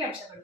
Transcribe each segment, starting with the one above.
ಮುಖ್ಯಾಂಶಗಳು.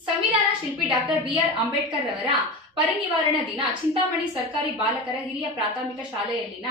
ಸಂವಿಧಾನ ಶಿಲ್ಪಿ ಡಾಕ್ಟರ್ ಬಿಆರ್ ಅಂಬೇಡ್ಕರ್ ರವರ ಪರಿನಿರ್ವಾಣಾ ದಿನ ಚಿಂತಾಮಣಿ ಸರ್ಕಾರಿ ಬಾಲಕರ ಹಿರಿಯ ಪ್ರಾಥಮಿಕ ಶಾಲೆಯಲ್ಲಿನ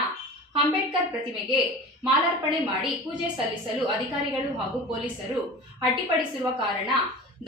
ಅಂಬೇಡ್ಕರ್ ಪ್ರತಿಮೆಗೆ ಮಾಲಾರ್ಪಣೆ ಮಾಡಿ ಪೂಜೆ ಸಲ್ಲಿಸಲು ಅಧಿಕಾರಿಗಳು ಹಾಗೂ ಪೊಲೀಸರು ಅಡ್ಡಿಪಡಿಸಿರುವ ಕಾರಣ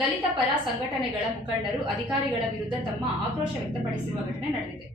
ದಲಿತ ಪರ ಸಂಘಟನೆಗಳ ಮುಖಂಡರು ಅಧಿಕಾರಿಗಳ ವಿರುದ್ಧ ತಮ್ಮ ಆಕ್ರೋಶ ವ್ಯಕ್ತಪಡಿಸಿರುವ ಘಟನೆ ನಡೆದಿದೆ.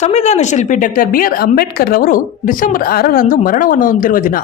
ಸಂವಿಧಾನ ಶಿಲ್ಪಿ ಡಾಕ್ಟರ್ ಬಿಆರ್ ಅಂಬೇಡ್ಕರ್ ರವರು ಡಿಸೆಂಬರ್ 6ರಂದು ಮರಣವನ್ನು ಹೊಂದಿರುವ ದಿನ.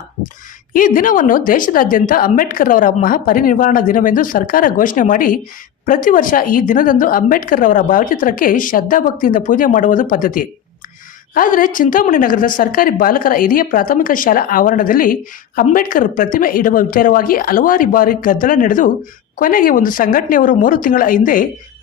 ಈ ದಿನವನ್ನು ದೇಶದಾದ್ಯಂತ ಅಂಬೇಡ್ಕರ್ ರವರ ಮಹಾಪರಿನಿರ್ವಾಣಾ ದಿನವೆಂದು ಸರ್ಕಾರ ಘೋಷಣೆ ಮಾಡಿ ಪ್ರತಿ ವರ್ಷ ಈ ದಿನದಂದು ಅಂಬೇಡ್ಕರ್ ರವರ ಭಾವಚಿತ್ರಕ್ಕೆ ಶ್ರದ್ಧಾಭಕ್ತಿಯಿಂದ ಪೂಜೆ ಮಾಡುವುದು ಪದ್ಧತಿ. ಆದರೆ ಚಿಂತಾಮಣಿ ನಗರದ ಸರ್ಕಾರಿ ಬಾಲಕರ ಹಿರಿಯ ಪ್ರಾಥಮಿಕ ಶಾಲಾ ಆವರಣದಲ್ಲಿ ಅಂಬೇಡ್ಕರ್ ಪ್ರತಿಮೆ ಇಡುವ ವಿಚಾರವಾಗಿ ಹಲವಾರು ಬಾರಿ ಗದ್ದಲ ನಡೆದು ಕೊನೆಗೆ ಒಂದು ಸಂಘಟನೆಯವರು 3 ತಿಂಗಳ ಹಿಂದೆ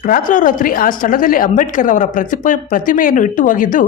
ರಾತ್ರೋರಾತ್ರಿ ಆ ಸ್ಥಳದಲ್ಲಿ ಅಂಬೇಡ್ಕರ್ ಅವರ ಪ್ರತಿಮೆಯನ್ನು ಇಟ್ಟು ಹೋಗಿದ್ದು,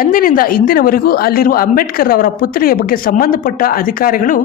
ಅಂದಿನಿಂದ ಇಂದಿನವರೆಗೂ ಅಲ್ಲಿರುವ ಅಂಬೇಡ್ಕರ್ ಅವರ ಪುತ್ಥಳಿಯ ಬಗ್ಗೆ ಸಂಬಂಧಪಟ್ಟ ಅಧಿಕಾರಿಗಳು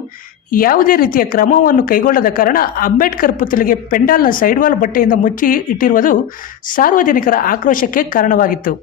ಯಾವುದೇ ರೀತಿಯ ಕ್ರಮವನ್ನು ಕೈಗೊಳ್ಳದ ಕಾರಣ ಅಂಬೇಡ್ಕರ್ ಪುತ್ಥಳಿಗೆ ಪೆಂಡಾಲ್ನ ಸೈಡ್ವಾಲ್ ಬಟ್ಟೆಯಿಂದ ಮುಚ್ಚಿ ಇಟ್ಟಿರುವುದು ಸಾರ್ವಜನಿಕರ ಆಕ್ರೋಶಕ್ಕೆ ಕಾರಣವಾಗಿತ್ತು.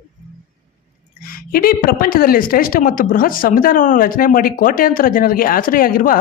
ಇಡೀ ಪ್ರಪಂಚದಲ್ಲಿ ಶ್ರೇಷ್ಠ ಮತ್ತು ಬೃಹತ್ ಸಂವಿಧಾನವನ್ನು ರಚನೆ ಮಾಡಿ ಕೋಟ್ಯಾಂತರ ಜನರಿಗೆ ಆಸರೆಯಾಗಿರುವ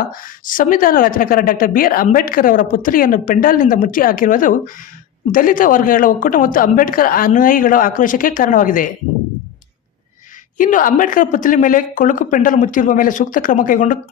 ಸಂವಿಧಾನ ರಚನಾಕಾರ ಡಾಕ್ಟರ್ ಬಿಆರ್ ಅಂಬೇಡ್ಕರ್ ಅವರ ಪುತ್ಥಳಿಯನ್ನು ಪೆಂಡಾಲ್ನಿಂದ ಮುಚ್ಚಿ ಹಾಕಿರುವುದು ದಲಿತ ವರ್ಗಗಳ ಒಕ್ಕೂಟ ಮತ್ತು ಅಂಬೇಡ್ಕರ್ ಅನುಯಾಯಿಗಳ ಆಕ್ರೋಶಕ್ಕೆ ಕಾರಣವಾಗಿದೆ. ಇನ್ನು ಅಂಬೇಡ್ಕರ್ ಪುತ್ಥಳಿ ಮೇಲೆ ಕೊಳಕು ಪೆಂಡಾಲ್ ಮುಚ್ಚಿರುವ ಮೇಲೆ ಸೂಕ್ತ ಕ್ರಮ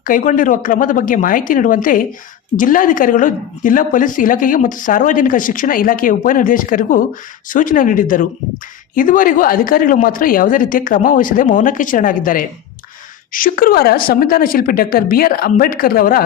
ಕೈಗೊಂಡಿರುವ ಕ್ರಮದ ಬಗ್ಗೆ ಮಾಹಿತಿ ನೀಡುವಂತೆ ಜಿಲ್ಲಾಧಿಕಾರಿಗಳು ಜಿಲ್ಲಾ ಪೊಲೀಸ್ ಇಲಾಖೆಗೆ ಮತ್ತು ಸಾರ್ವಜನಿಕ ಶಿಕ್ಷಣ ಇಲಾಖೆಯ ಉಪನಿರ್ದೇಶಕರಿಗೂ ಸೂಚನೆ ನೀಡಿದ್ದರು. ಇದುವರೆಗೂ ಅಧಿಕಾರಿಗಳು ಮಾತ್ರ ಯಾವುದೇ ರೀತಿಯ ಕ್ರಮ ವಹಿಸದೆ ಮೌನಕ್ಕೆ ಶರಣಾಗಿದ್ದಾರೆ. ಶುಕ್ರವಾರ ಸಂವಿಧಾನ ಶಿಲ್ಪಿ ಡಾಕ್ಟರ್ ಬಿಆರ್ ಅಂಬೇಡ್ಕರ್ ರವರ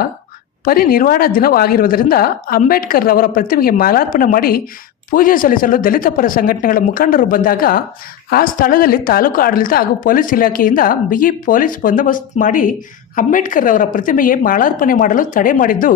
ಪರಿನಿರ್ವಾಣಾ ದಿನವಾಗಿರುವುದರಿಂದ ಅಂಬೇಡ್ಕರ್ ರವರ ಪ್ರತಿಮೆಗೆ ಮಾಲಾರ್ಪಣೆ ಮಾಡಿ ಪೂಜೆ ಸಲ್ಲಿಸಲು ದಲಿತ ಪರ ಸಂಘಟನೆಗಳ ಮುಖಂಡರು ಬಂದಾಗ ಆ ಸ್ಥಳದಲ್ಲಿ ತಾಲೂಕು ಆಡಳಿತ ಹಾಗೂ ಪೊಲೀಸ್ ಇಲಾಖೆಯಿಂದ ಬಿಗಿ ಪೊಲೀಸ್ ಬಂದೋಬಸ್ತ್ ಮಾಡಿ ಅಂಬೇಡ್ಕರ್ ಅವರ ಪ್ರತಿಮೆಗೆ ಮಾಲಾರ್ಪಣೆ ಮಾಡಲು ತಡೆ ಮಾಡಿದ್ದು,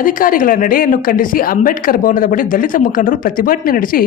ಅಧಿಕಾರಿಗಳ ನಡೆಯನ್ನು ಖಂಡಿಸಿ ಅಂಬೇಡ್ಕರ್ ಭವನದ ಬಳಿ ದಲಿತ ಮುಖಂಡರು ಪ್ರತಿಭಟನೆ ನಡೆಸಿ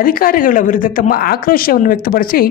ಅಧಿಕಾರಿಗಳ ವಿರುದ್ಧ ತಮ್ಮ ಆಕ್ರೋಶವನ್ನು ವ್ಯಕ್ತಪಡಿಸಿ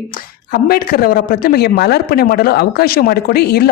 ಅಂಬೇಡ್ಕರ್ ಅವರ ಪ್ರತಿಮೆಗೆ ಮಾಲಾರ್ಪಣೆ ಮಾಡಲು ಅವಕಾಶ ಮಾಡಿಕೊಡಿ, ಇಲ್ಲ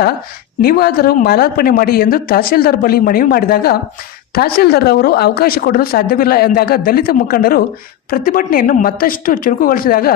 ನೀವಾದರೂ ಮಾಲಾರ್ಪಣೆ ಮಾಡಿ ಎಂದು ತಹಸೀಲ್ದಾರ್ ಬಳಿ ಮನವಿ ಮಾಡಿದಾಗ ತಹಸೀಲ್ದಾರ್ ಅವರು ಅವಕಾಶ ಕೊಡಲು ಸಾಧ್ಯವಿಲ್ಲ ಎಂದಾಗ ದಲಿತ ಮುಖಂಡರು ಪ್ರತಿಭಟನೆಯನ್ನು ಮತ್ತಷ್ಟು ಚುರುಕುಗೊಳಿಸಿದಾಗ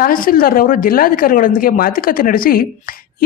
ತಹಸೀಲ್ದಾರ್ ಅವರು ಜಿಲ್ಲಾಧಿಕಾರಿಗಳೊಂದಿಗೆ ಮಾತುಕತೆ ನಡೆಸಿ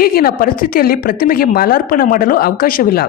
ಈಗಿನ ಪರಿಸ್ಥಿತಿಯಲ್ಲಿ ಪ್ರತಿಮೆಗೆ ಮಾಲಾರ್ಪಣೆ ಮಾಡಲು ಅವಕಾಶವಿಲ್ಲ,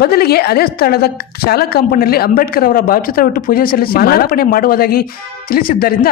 ಬದಲಿಗೆ ಅದೇ ಸ್ಥಳದ ಶಾಲಾ ಕಾಂಪೌಂಡ್ನಲ್ಲಿ ಅಂಬೇಡ್ಕರ್ ಅವರ ಭಾವಚಿತ್ರವಿಟ್ಟು ಪೂಜೆ ಸಲ್ಲಿಸಿ ಮಾಲಾರ್ಪಣೆ ಮಾಡುವುದಾಗಿ ತಿಳಿಸಿದ್ದರಿಂದ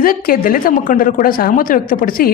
ಇದಕ್ಕೆ ದಲಿತ ಮುಖಂಡರು ಕೂಡ ಸಹಮತ ವ್ಯಕ್ತಪಡಿಸಿ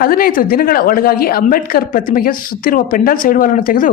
15 ದಿನಗಳ ಒಳಗಾಗಿ ಅಂಬೇಡ್ಕರ್ ಪ್ರತಿಮೆಗೆ ಸುತ್ತಿರುವ ಪೆಂಡಾಲ್ ಸೈಡ್ವಾಲನ್ನು ತೆಗೆದು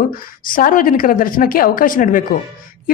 ಸಾರ್ವಜನಿಕರ ದರ್ಶನಕ್ಕೆ ಅವಕಾಶ ನೀಡಬೇಕು,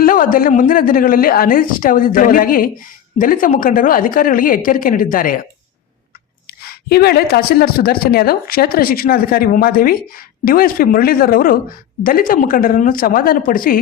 ಇಲ್ಲವಾದಲ್ಲಿ ಮುಂದಿನ ದಿನಗಳಲ್ಲಿ ಅನಿರ್ದಿಷ್ಟಾವಧಿ ಧರಣಿಯಾಗಿ ದಲಿತ ಮುಖಂಡರು ಅಧಿಕಾರಿಗಳಿಗೆ ಎಚ್ಚರಿಕೆ ನೀಡಿದ್ದಾರೆ. ಈ ವೇಳೆ ತಹಸೀಲ್ದಾರ್ ಸುದರ್ಶನ್ ಯಾದವ್, ಕ್ಷೇತ್ರ ಶಿಕ್ಷಣಾಧಿಕಾರಿ ಉಮಾದೇವಿ, ಡಿವೈಎಸ್ಪಿ ಮುರಳೀಧರ್ ಅವರು ದಲಿತ ಮುಖಂಡರನ್ನು ಸಮಾಧಾನಪಡಿಸಿ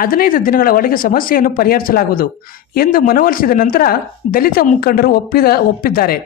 15 ದಿನಗಳ ಒಳಗೆ ಸಮಸ್ಯೆಯನ್ನು ಪರಿಹರಿಸಲಾಗುವುದು ಎಂದು ಮನವೊಲಿಸಿದ ನಂತರ ದಲಿತ ಮುಖಂಡರು ಒಪ್ಪಿದ್ದಾರೆ.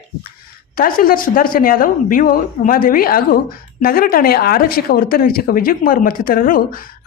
ತಹಸೀಲ್ದಾರ್ ಸುದರ್ಶನ್ ಯಾದವ್, ಬಿಒ ಉಮಾದೇವಿ ಹಾಗೂ ನಗರ ಠಾಣೆಯ ಆರಕ್ಷಕ ವೃತ್ತ ನಿರೀಕ್ಷಕ ವಿಜಯಕುಮಾರ್ ಮತ್ತಿತರರು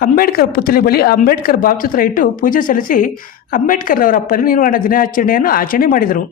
ಅಂಬೇಡ್ಕರ್ ಪುತ್ಥಳಿ ಬಳಿ ಅಂಬೇಡ್ಕರ್ ಭಾವಚಿತ್ರ ಇಟ್ಟು ಪೂಜೆ ಸಲ್ಲಿಸಿ ಅಂಬೇಡ್ಕರ್ ಅವರ ಪರಿನಿರ್ವಾಣಾ ದಿನಾಚರಣೆಯನ್ನು ಆಚರಣೆ ಮಾಡಿದರು.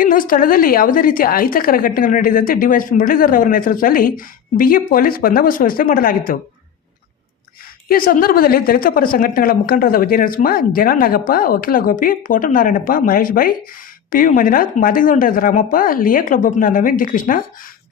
ಇನ್ನು ಸ್ಥಳದಲ್ಲಿ ಯಾವುದೇ ರೀತಿಯ ಅಹಿತಕರ ಘಟನೆಗಳು ನಡೆದಂತೆ ಡಿವೈಎಸ್ಪಿ ಮುರಳೀಧರ್ ಅವರ ನೇತೃತ್ವದಲ್ಲಿ ಬಿಗಿ ಪೊಲೀಸ್ ಬಂದೋಬಸ್ತ್ ವ್ಯವಸ್ಥೆ ಮಾಡಲಾಗಿತ್ತು. ಈ ಸಂದರ್ಭದಲ್ಲಿ ದಲಿತ ಪರ ಸಂಘಟನೆಗಳ ಮುಖಂಡರಾದ ವಿಜಯ ನರಸಿಂಹ, ಜನ ನಾಗಪ್ಪ, ವಕೀಲ ಗೋಪಿ, ಪೋಟ ನಾರಾಯಣಪ್ಪ, ಮಹೇಶ್ ಬೈ, ಪಿ.ವಿ. ಮಂಜುನಾಥ್, ಮಾದಿಗೌಂಡರ ರಾಮಪ್ಪ, ಲಿಯಾ ಕ್ಲಬ್ನ ನವೀನ್ ಜಿ ಕೃಷ್ಣ,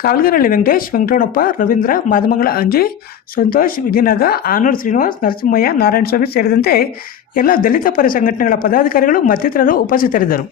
ಕಾವಲಗನಹಳ್ಳಿ ವೆಂಕಟೇಶ್, ವೆಂಕಟರಮಣಪ್ಪ, ರವೀಂದ್ರ, ಮಾದಮಂಗಲ ಅಂಜಯ್, ಸಂತೋಷ್, ವಿಜಯನಾಗ, ಆನೂರ್ ಶ್ರೀನಿವಾಸ್, ನರಸಿಂಹಯ್ಯ, ನಾರಾಯಣಸ್ವಾಮಿ ಸೇರಿದಂತೆ ಎಲ್ಲ ದಲಿತ ಪರ ಸಂಘಟನೆಗಳ ಪದಾಧಿಕಾರಿಗಳು ಮತ್ತಿತರರು ಉಪಸ್ಥಿತರಿದ್ದರು.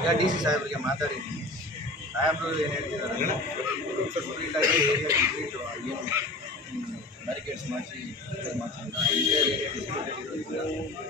ಈಗ ಡಿ ಸಿ ಸಾಹೇಬರಿಗೆ ಮಾತಾಡಿದ್ದೀನಿ. ಸಾಹೇಬರು ಏನು ಹೇಳ್ತಿದ್ದಾರೆ, ಕಂಪ್ಲೀಟಾಗಿ ಏನು ಬ್ಯಾರಿಕೇಡ್ಸ್ ಮಾಡಿಸಿ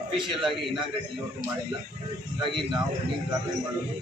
ಅಫಿಷಿಯಲ್ ಆಗಿ ಇನಾಗ್ರೇಟ್ ಇಲ್ಲಿವರೆಗೂ ಮಾಡಿಲ್ಲ. ಹೀಗಾಗಿ ನಾವು ನೀರು ಗಾರ್ಡನ್ ಮಾಡೋದು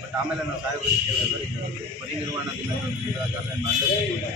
ಬಟ್ ಆಮೇಲೆ ನಾವು ಸಾಹೇಬರಿಗೆ ಕೇಳಿದ್ರೆ ಪರಿನಿರ್ವಾಣ ದಿನದಿಂದ ಗಾರ್ಡನ್ ಮಾಡಲೇಬೇಕು.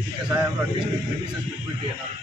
ಇದಕ್ಕೆ ಸಾಹೇಬರು ಅಟ್ಲೀಸ್ಟ್ ಬ್ರಿಟಿಷರ್ಸ್ ಬಿಟ್ಬಿಟ್ಟು ಏನಾದರೂ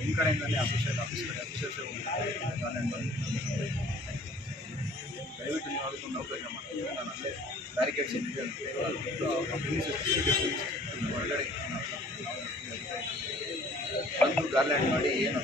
ನಿಮ್ಮ ಕಡೆಯಿಂದಲೇ ಆಫೀಸರ್ಸ್ ಗಾರ್ಡನ್ ಮಾಡಿ ದಯವಿಟ್ಟು ನೀವು ಅದಕ್ಕೆ ನೌಕರಿ ಮಾಡ್ತೀವಿ. ನಾನು ಅಲ್ಲೇ ಬ್ಯಾರಿಕೇಡ್ಸ್ ಏನಿದೆ ಹೊರಗಡೆ ಬಂದು ಗಾರ್ಲ್ಯಾಂಡ್ ಮಾಡಿ ಏನು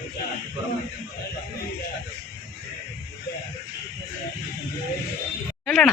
ಹೇಳೋಣ.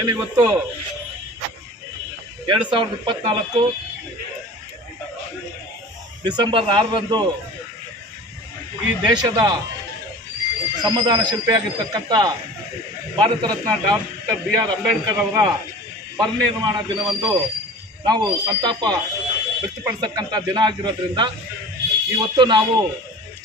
ಏನಿವತ್ತು 2024 ಡಿಸೆಂಬರ್ 6ರಂದು ಈ ದೇಶದ ಸಂವಿಧಾನ ಶಿಲ್ಪಿಯಾಗಿರ್ತಕ್ಕಂಥ ಭಾರತ ರತ್ನ ಡಾಕ್ಟರ್ BR ಅಂಬೇಡ್ಕರ್ ಅವರ ಪರಿನಿರ್ವಾಣ ದಿನವಂದು ನಾವು ಸಂತಾಪ ವ್ಯಕ್ತಪಡಿಸ್ತಕ್ಕಂಥ ದಿನ ಆಗಿರೋದ್ರಿಂದ ಇವತ್ತು ನಾವು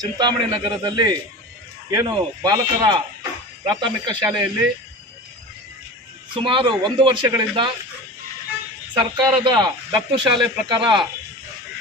ಚಿಂತಾಮಣಿ ನಗರದಲ್ಲಿ ಏನು ಬಾಲಕರ ಪ್ರಾಥಮಿಕ ಶಾಲೆಯಲ್ಲಿ ಸುಮಾರು 1 ವರ್ಷಗಳಿಂದ ಸರ್ಕಾರದ ದತ್ತು ಶಾಲೆ ಪ್ರಕಾರ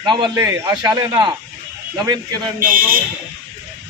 ನಾವಲ್ಲಿ ಆ ಶಾಲೆನ ನವೀನ್ ಕಿರಣ್ ಅವರು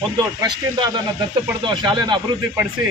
ಒಂದು ಟ್ರಸ್ಟಿಂದ ಅದನ್ನು ದತ್ತು ಪಡೆದು ಆ ಶಾಲೆನ ಅಭಿವೃದ್ಧಿಪಡಿಸಿ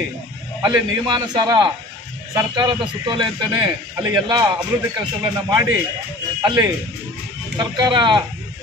ಅಲ್ಲಿ ನಿಯಮಾನುಸಾರ ಸರ್ಕಾರದ ಸುತ್ತೋಲೆ ಅಂತಲೇ ಅಲ್ಲಿ ಎಲ್ಲ ಅಭಿವೃದ್ಧಿ ಕೆಲಸಗಳನ್ನು ಮಾಡಿ ಅಲ್ಲಿ ಸರ್ಕಾರ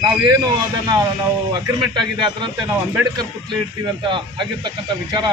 ನಾವೇನು ಅದನ್ನು ನಾವು ಅಗ್ರಿಮೆಂಟ್ ಆಗಿದೆ ಅದರಂತೆ ನಾವು ಅಂಬೇಡ್ಕರ್ ಪುತ್ಲಿ ಇಡ್ತೀವಿ ಅಂತ ಆಗಿರ್ತಕ್ಕಂಥ ವಿಚಾರ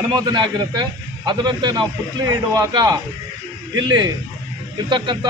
ಅನುಮೋದನೆ ಆಗಿರುತ್ತೆ. ಅದರಂತೆ ನಾವು ಪುತ್ಲಿ ಇಡುವಾಗ ಇಲ್ಲಿ ಇರ್ತಕ್ಕಂಥ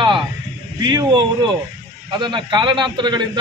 PU ಅವರು ಅದನ್ನು ಕಾರಣಾಂತರಗಳಿಂದ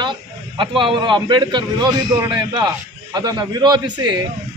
ಅಥವಾ ಅವರು ಅಂಬೇಡ್ಕರ್ ವಿರೋಧಿ ಧೋರಣೆಯಿಂದ ಅದನ್ನು ವಿರೋಧಿಸಿ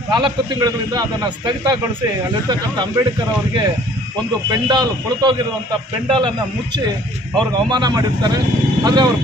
4 ತಿಂಗಳಿಂದ ಅದನ್ನು ಸ್ಥಗಿತಗೊಳಿಸಿ ಅಲ್ಲಿರ್ತಕ್ಕಂಥ ಅಂಬೇಡ್ಕರ್ ಅವರಿಗೆ ಒಂದು ಪೆಂಡಾಲ್ ಕೊಳತೋಗಿರುವಂಥ ಪೆಂಡಾಲನ್ನು ಮುಚ್ಚಿ ಅವ್ರಿಗೆ ಅವಮಾನ ಮಾಡಿರ್ತಾರೆ. ಆದರೆ ಅವರು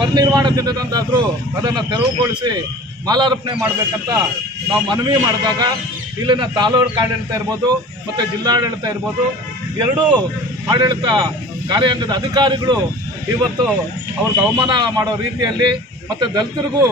ಪರಿನಿರ್ವಾಣ ದಿನದಂದಾದರೂ ಅದನ್ನು ತೆರವುಗೊಳಿಸಿ ಮಾಲಾರ್ಪಣೆ ಮಾಡಬೇಕಂತ ನಾವು ಮನವಿ ಮಾಡಿದಾಗ ಇಲ್ಲಿನ ತಾಲೂಕು ಆಡಳಿತ ಇರ್ಬೋದು ಮತ್ತು ಜಿಲ್ಲಾಡಳಿತ ಇರ್ಬೋದು ಎರಡೂ ಆಡಳಿತ ಕಾರ್ಯಾಂಗದ ಅಧಿಕಾರಿಗಳು ಇವತ್ತು ಅವ್ರಿಗೆ ಅವಮಾನ ಮಾಡೋ ರೀತಿಯಲ್ಲಿ ಮತ್ತು ದಲಿತರಿಗೂ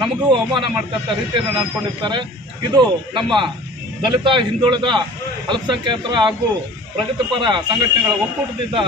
ನಮಗೂ ಅವಮಾನ ಮಾಡ್ತಕ್ಕಂಥ ರೀತಿಯನ್ನು ನಡ್ಕೊಂಡಿರ್ತಾರೆ. ಇದು ನಮ್ಮ ದಲಿತ ಹಿಂದುಳಿದ ಅಲ್ಪಸಂಖ್ಯಾತರ ಹಾಗೂ ಪ್ರಗತಿಪರ ಸಂಘಟನೆಗಳ ಒಕ್ಕೂಟದಿಂದ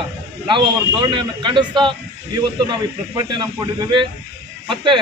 ನಾವು ಅವರ ಧೋರಣೆಯನ್ನು ಖಂಡಿಸ್ತಾ ಇವತ್ತು ನಾವು ಈ ಪ್ರತಿಭಟನೆ ನಂಬಿಕೊಂಡಿದ್ದೀವಿ. ಮತ್ತು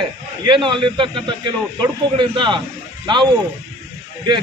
ಏನು ಅಲ್ಲಿರ್ತಕ್ಕಂಥ ಕೆಲವು ತೊಡಕುಗಳಿಂದ ನಾವು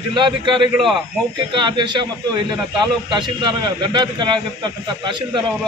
ಜಿಲ್ಲಾಧಿಕಾರಿಗಳ ಮೌಖಿಕ ಆದೇಶ ಮತ್ತು ಇಲ್ಲಿನ ತಾಲೂಕು ತಹಶೀಲ್ದಾರ್ ದಂಡಾಧಿಕಾರಿ ಆಗಿರ್ತಕ್ಕಂಥ ತಹಶೀಲ್ದಾರ್ ಅವರ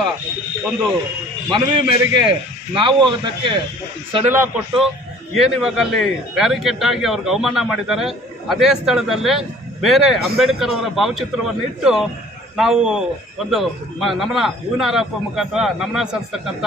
ಒಂದು ಮನವಿ ಮೇರೆಗೆ ನಾವು ಅದಕ್ಕೆ ಸಡಿಲ ಕೊಟ್ಟು ಏನಿವಾಗ ಅಲ್ಲಿ ಬ್ಯಾರಿಕೇಡ್ ಆಗಿ ಅವ್ರಿಗೆ ಅವಮಾನ ಮಾಡಿದ್ದಾರೆ ಅದೇ ಸ್ಥಳದಲ್ಲೇ ಬೇರೆ ಅಂಬೇಡ್ಕರ್ ಅವರ ಭಾವಚಿತ್ರವನ್ನು ಇಟ್ಟು ನಾವು ಒಂದು ನಮನ ಹೂವಿನಾರೋಪ ಮುಖಾಂತರ ನಮನ ಸಲ್ಲಿಸ್ತಕ್ಕಂಥ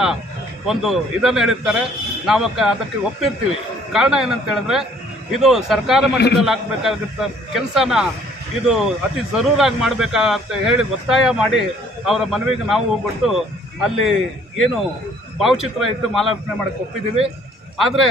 ಒಂದು ಇದನ್ನು ಹೇಳಿರ್ತಾರೆ. ನಾವು ಅದಕ್ಕೆ ಒಪ್ಪಿರ್ತೀವಿ. ಕಾರಣ ಏನಂತ ಹೇಳಿದ್ರೆ ಇದು ಸರ್ಕಾರ ಮಟ್ಟದಲ್ಲಿ ಆಗಬೇಕಾಗಿರ್ತ ಕೆಲಸನ ಇದು ಅತಿ ಜರೂರಾಗಿ ಮಾಡಬೇಕಂತ ಹೇಳಿ ಒತ್ತಾಯ ಮಾಡಿ ಅವರ ಮನವಿಗೆ ನಾವು ಹೋಗ್ಬಿಟ್ಟು ಅಲ್ಲಿ ಏನು ಭಾವಚಿತ್ರ ಇಟ್ಟು ಮಾಲಾರ್ಪಣೆ ಮಾಡೋಕ್ಕೆ ಒಪ್ಪಿದ್ದೀವಿ. ಆದರೆ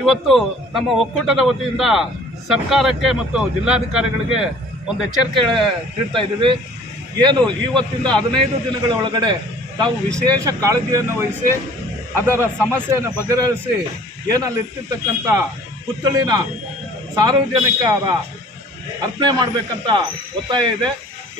ಇವತ್ತು ನಮ್ಮ ಒಕ್ಕೂಟದ ವತಿಯಿಂದ ಸರ್ಕಾರಕ್ಕೆ ಮತ್ತು ಜಿಲ್ಲಾಧಿಕಾರಿಗಳಿಗೆ ಒಂದು ಎಚ್ಚರಿಕೆ ನೀಡ್ತಾ ಇದ್ದೀವಿ. ಏನು ಇವತ್ತಿಂದ 15 ದಿನಗಳ ಒಳಗಡೆ ತಾವು ವಿಶೇಷ ಕಾಳಜಿಯನ್ನು ವಹಿಸಿ ಅದರ ಸಮಸ್ಯೆಯನ್ನು ಬಗೆಹರಿಸಿ ಏನಲ್ಲಿ ಇರ್ತಿರ್ತಕ್ಕಂಥ ಪುತ್ಥಳಿನ ಸಾರ್ವಜನಿಕರ ಅರ್ಪಣೆ ಮಾಡಬೇಕಂತ ಒತ್ತಾಯ ಇದೆ.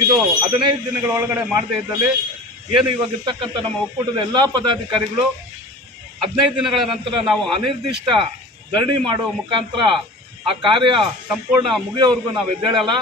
ಇದು 15 ದಿನಗಳ ಒಳಗಡೆ ಮಾಡದೇ ಇದ್ದಲ್ಲಿ ಏನು ಇವಾಗ ಇರ್ತಕ್ಕಂಥ ನಮ್ಮ ಒಕ್ಕೂಟದ ಎಲ್ಲ ಪದಾಧಿಕಾರಿಗಳು 15 ದಿನಗಳ ನಂತರ ನಾವು ಅನಿರ್ದಿಷ್ಟ ಧರಣಿ ಮಾಡುವ ಮುಖಾಂತರ ಆ ಕಾರ್ಯ ಸಂಪೂರ್ಣ ಮುಗಿಯೋವರೆಗೂ ನಾವು ಎದ್ದೇಳಲ್ಲ.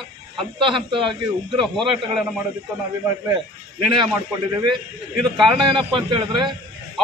ಹಂತವಾಗಿ ಉಗ್ರ ಹೋರಾಟಗಳನ್ನು ಮಾಡೋದಕ್ಕೂ ನಾವು ಈಗಾಗಲೇ ನಿರ್ಣಯ ಮಾಡಿಕೊಂಡಿದ್ದೀವಿ. ಇದು ಕಾರಣ ಏನಪ್ಪ ಅಂತ ಹೇಳಿದ್ರೆ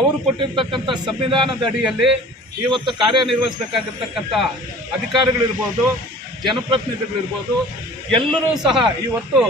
ಅವರು ಕೊಟ್ಟಿರ್ತಕ್ಕಂಥ ಸಂವಿಧಾನದ ಅಡಿಯಲ್ಲಿ ಇವತ್ತು ಕಾರ್ಯನಿರ್ವಹಿಸಬೇಕಾಗಿರ್ತಕ್ಕಂಥ ಅಧಿಕಾರಿಗಳಿರ್ಬೋದು, ಜನಪ್ರತಿನಿಧಿಗಳಿರ್ಬೋದು, ಎಲ್ಲರೂ ಸಹ ಇವತ್ತು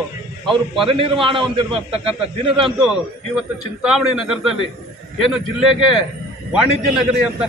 ಅವರು ಪರಿನಿರ್ವಾಣ ಹೊಂದಿರತಕ್ಕಂಥ ದಿನದಂದು ಇವತ್ತು ಚಿಂತಾಮಣಿ ನಗರದಲ್ಲಿ ಏನು ಜಿಲ್ಲೆಗೆ ವಾಣಿಜ್ಯ ನಗರಿ ಅಂತ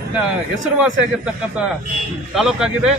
ಹೆಸರುವಾಸಿಯಾಗಿರ್ತಕ್ಕಂಥ ತಾಲೂಕಾಗಿದೆ.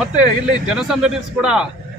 ಮತ್ತು ಇಲ್ಲಿ ಜನಸಂದಣಿ ಕೂಡ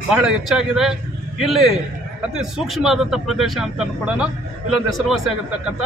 ಬಹಳ ಹೆಚ್ಚಾಗಿದೆ. ಇಲ್ಲಿ ಅತಿ ಸೂಕ್ಷ್ಮವಾದಂಥ ಪ್ರದೇಶ ಅಂತಲೂ ಕೂಡ ಇಲ್ಲೊಂದು ಹೆಸರುವಾಸಿಯಾಗಿರ್ತಕ್ಕಂಥ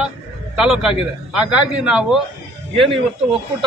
ತಾಲೂಕಾಗಿದೆ. ಹಾಗಾಗಿ ನಾವು ಏನು ಇವತ್ತು ಒಕ್ಕೂಟ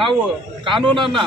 ನಾವು ಕಾನೂನನ್ನು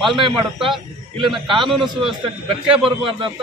ಪಾಲನೆ ಮಾಡುತ್ತಾ ಇಲ್ಲಿನ ಕಾನೂನು ಸುವ್ಯವಸ್ಥೆಗೆ ಧಕ್ಕೆ ಬರಬಾರ್ದಂತ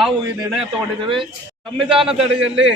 ನಾವು ಈ ನಿರ್ಣಯ ತಗೊಂಡಿದ್ದೀವಿ. ಸಂವಿಧಾನದ ಅಡಿಯಲ್ಲಿ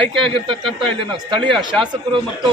ಆಯ್ಕೆಯಾಗಿರ್ತಕ್ಕಂಥ ಇಲ್ಲಿನ ಸ್ಥಳೀಯ ಶಾಸಕರು ಮತ್ತು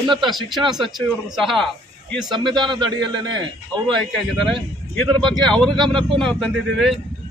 ಉನ್ನತ ಶಿಕ್ಷಣ ಸಚಿವರು ಸಹ ಈ ಸಂವಿಧಾನದ ಅಡಿಯಲ್ಲೇ ಅವರು ಆಯ್ಕೆಯಾಗಿದ್ದಾರೆ. ಇದರ ಬಗ್ಗೆ ಅವ್ರ ಗಮನಕ್ಕೂ ನಾವು ತಂದಿದ್ದೀವಿ.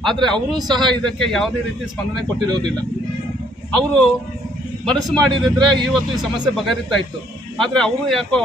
ಆದರೆ ಅವರೂ ಸಹ ಇದಕ್ಕೆ ಯಾವುದೇ ರೀತಿ ಸ್ಪಂದನೆ ಕೊಟ್ಟಿರೋದಿಲ್ಲ. ಅವರು ಮನಸ್ಸು ಮಾಡಿದಿದ್ರೆ ಇವತ್ತು ಈ ಸಮಸ್ಯೆ ಬಗೆಹರಿತಾ ಇತ್ತು. ಆದರೆ ಅವರು ಯಾಕೋ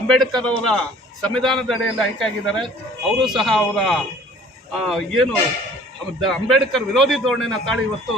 ಅಂಬೇಡ್ಕರ್ ಅವರ ಸಂವಿಧಾನದ ಅಡಿಯಲ್ಲಿ ಆಯ್ಕೆ ಆಗಿದ್ದಾರೆ. ಅವರು ಸಹ ಅವರ ಏನು ಅಂಬೇಡ್ಕರ್ ವಿರೋಧಿ ಧೋರಣೆನ ತಾಳಿ ಇವತ್ತು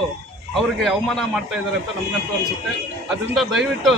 ಅವರಿಗೆ ಅವಮಾನ ಮಾಡ್ತಾ ಇದ್ದಾರೆ ಅಂತ ನಮಗಂತೂ ಅನಿಸುತ್ತೆ. ಅದರಿಂದ ದಯವಿಟ್ಟು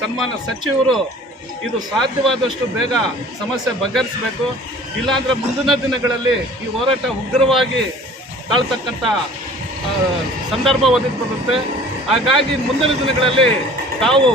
ಸನ್ಮಾನ್ಯ ಸಚಿವರು ಇದು ಸಾಧ್ಯವಾದಷ್ಟು ಬೇಗ ಸಮಸ್ಯೆ ಬಗೆಹರಿಸಬೇಕು. ಇಲ್ಲಾಂದರೆ ಮುಂದಿನ ದಿನಗಳಲ್ಲಿ ಈ ಹೋರಾಟ ಉಗ್ರವಾಗಿ ತಾಳ್ತಕ್ಕಂಥ ಸಂದರ್ಭ ಒದಗಿಬರುತ್ತೆ. ಹಾಗಾಗಿ ಮುಂದಿನ ದಿನಗಳಲ್ಲಿ ತಾವು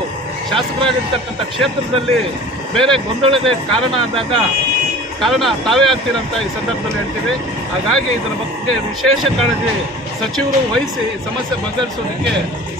ಶಾಸಕರಾಗಿರ್ತಕ್ಕಂಥ ಕ್ಷೇತ್ರದಲ್ಲಿ ಬೇರೆ ಗೊಂದಲಕ್ಕೆ ಕಾರಣ ತಾವೇ ಆಗ್ತೀರಂತ ಈ ಸಂದರ್ಭದಲ್ಲಿ ಹೇಳ್ತೀವಿ. ಹಾಗಾಗಿ ಇದರ ಬಗ್ಗೆ ವಿಶೇಷ ಕಾಳಜಿ ಸಚಿವರು ವಹಿಸಿ ಸಮಸ್ಯೆ ಬಗೆಹರಿಸೋದಕ್ಕೆ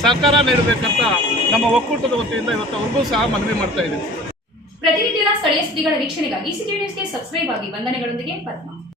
ಸಹಕಾರ ನೀಡಬೇಕಂತ ನಮ್ಮ ಒಕ್ಕೂಟದ ವತಿಯಿಂದ ಇವತ್ತವರೆಗೂ ಸಹ ಮನವಿ ಮಾಡ್ತಾ ಇದ್ದೀವಿ. ಪ್ರತಿನಿತ್ಯದ ಸ್ಥಳೀಯ ಸುದ್ದಿಗಳ ವೀಕ್ಷಣೆಗಾಗಿ ಸಿಟಿ ನ್ಯೂಸ್ಗೆ ಸಬ್ಸ್ಕ್ರೈಬ್ ಆಗಿ. ವಂದನೆಗಳೊಂದಿಗೆ ಪದ್ಮ.